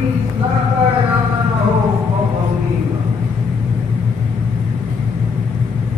بھی اصلاح کا ارادہ نہ ہو وہ غمگین نہ ہو۔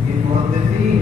یہ محدثین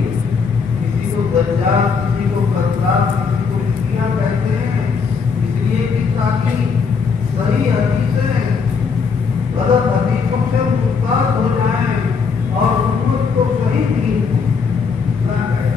کسی کو دجال، کسی کو کذاب، کسی کو شیعہ کہتے ہیں اس لیے کہ تاکہ صحیح حدیثیں غلط حدیثوں سے مستعد ہو جائیں اور امت کو صحیح دین نہ کہے۔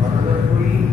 اور اگر کوئی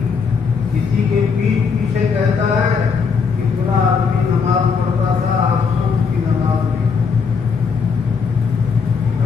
کسی کے پیٹھ پیچھے کہتا ہے کہ فلاں آدمی نماز پڑھتا تھا افسوس کی نماز میں،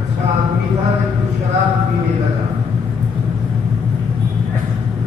اچھا آدمی تھا لیکن شراب پینے لگا،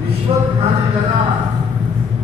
رشوت کھانے لگا،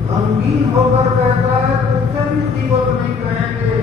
غمگین ہو کر کہتا ہے تو اسے بھی غیبت نہیں کہیں گے،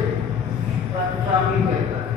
شامی کہتا ہے،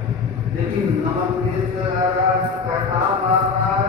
لیکن نمک تیز لگا رہا ہے، کہتا مار رہا ہے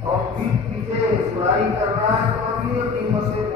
اور پیٹھ پیچھے برائی کر رہا ہے تو ابھی یہ قیمت سے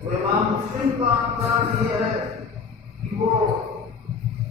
تو امام مسلم کا انداز یہ ہے کہ وہ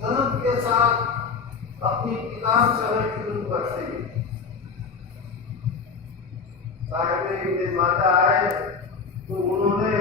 سند کے ساتھ اپنی کتاب شرح شروع کرتے ہیں۔ صاحب ابن ماجہ آئے تو انہوں نے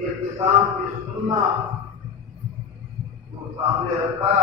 اعتصام کی سننا وہ سامنے رکھا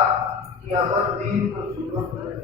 کہ اصل دین تو سنت ہے،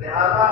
لہذا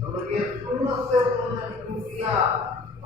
سمجھے سنت سے انہوں نے شروع کیا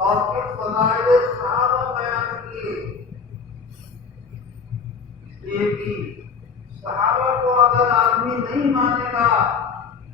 اور پھر فضائل صحابہ بیان کیے، اس لیے کہ صحابہ کو اگر آدمی نہیں مانے گا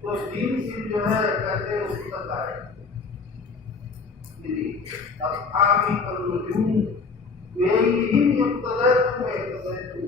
تو دین سے جو ہے کہتے اس تک آئے۔ اصحابی کالنجوم بِأَيِّهِمْ اقتدیتم اهتدیتم۔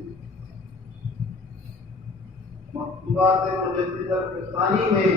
مکتوبات مجددہ ثانی میں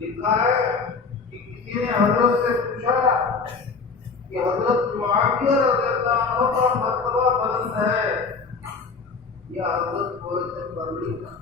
لکھا ہے کہ کسی نے حضرت سے پوچھا کہ حضرت معاویہ رضی اللہ عنہ کا مرتبہ بلند ہے یا حضرت تھوڑے سے بلند تھا؟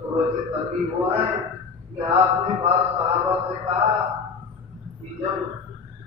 تھوڑے سے ترغیب ہوا ہے کہ آپ نے بعض صحابہ سے کہا کہ جب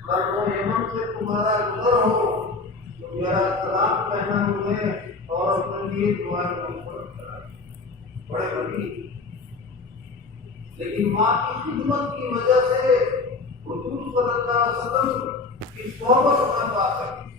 قلب و یمن سے تمہارا گزر ہو تو میرا سلام کہنا مجھے اور اپنے لیے دعا کرنا، بڑے بڑی، لیکن ماں کی خدمت کی وجہ سے حضور صلی اللہ علیہ وسلم کی صحبت نہ پا سکے۔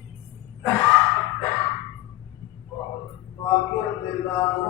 معاویہ رضی اللہ عنہ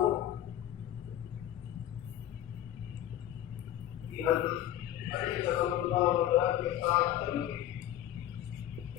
کی حضرت علی صلی اللہ علیہ وسلم کے ساتھ چلی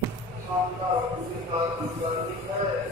اسلام کا حکم کے ساتھ متعلق ہے،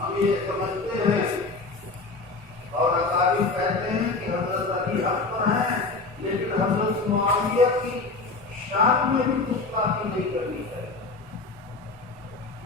ہم یہ سمجھتے ہیں اور اکابر کہتے ہیں کہ حضرت علی حق پر ہیں، لیکن حضرت معاویہ کی شان میں بھی گستاخی نہیں کرنی ہے،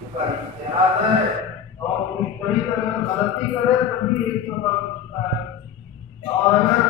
اس کا اجتہاد ہے اور مجتہد اگر غلطی کرے تبھی ایک سبب ملتا ہے، اور اگر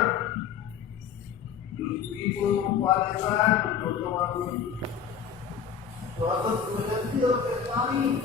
دوسری کو پا لیتا ہے تو دو سوال ملتا ہے۔ تو حضرت مجدد ثانی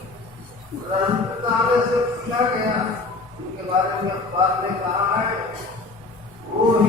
رحمۃ اللہ سے پوچھا گیا، ان کے بارے میں اخبار نے کہا ہے وہ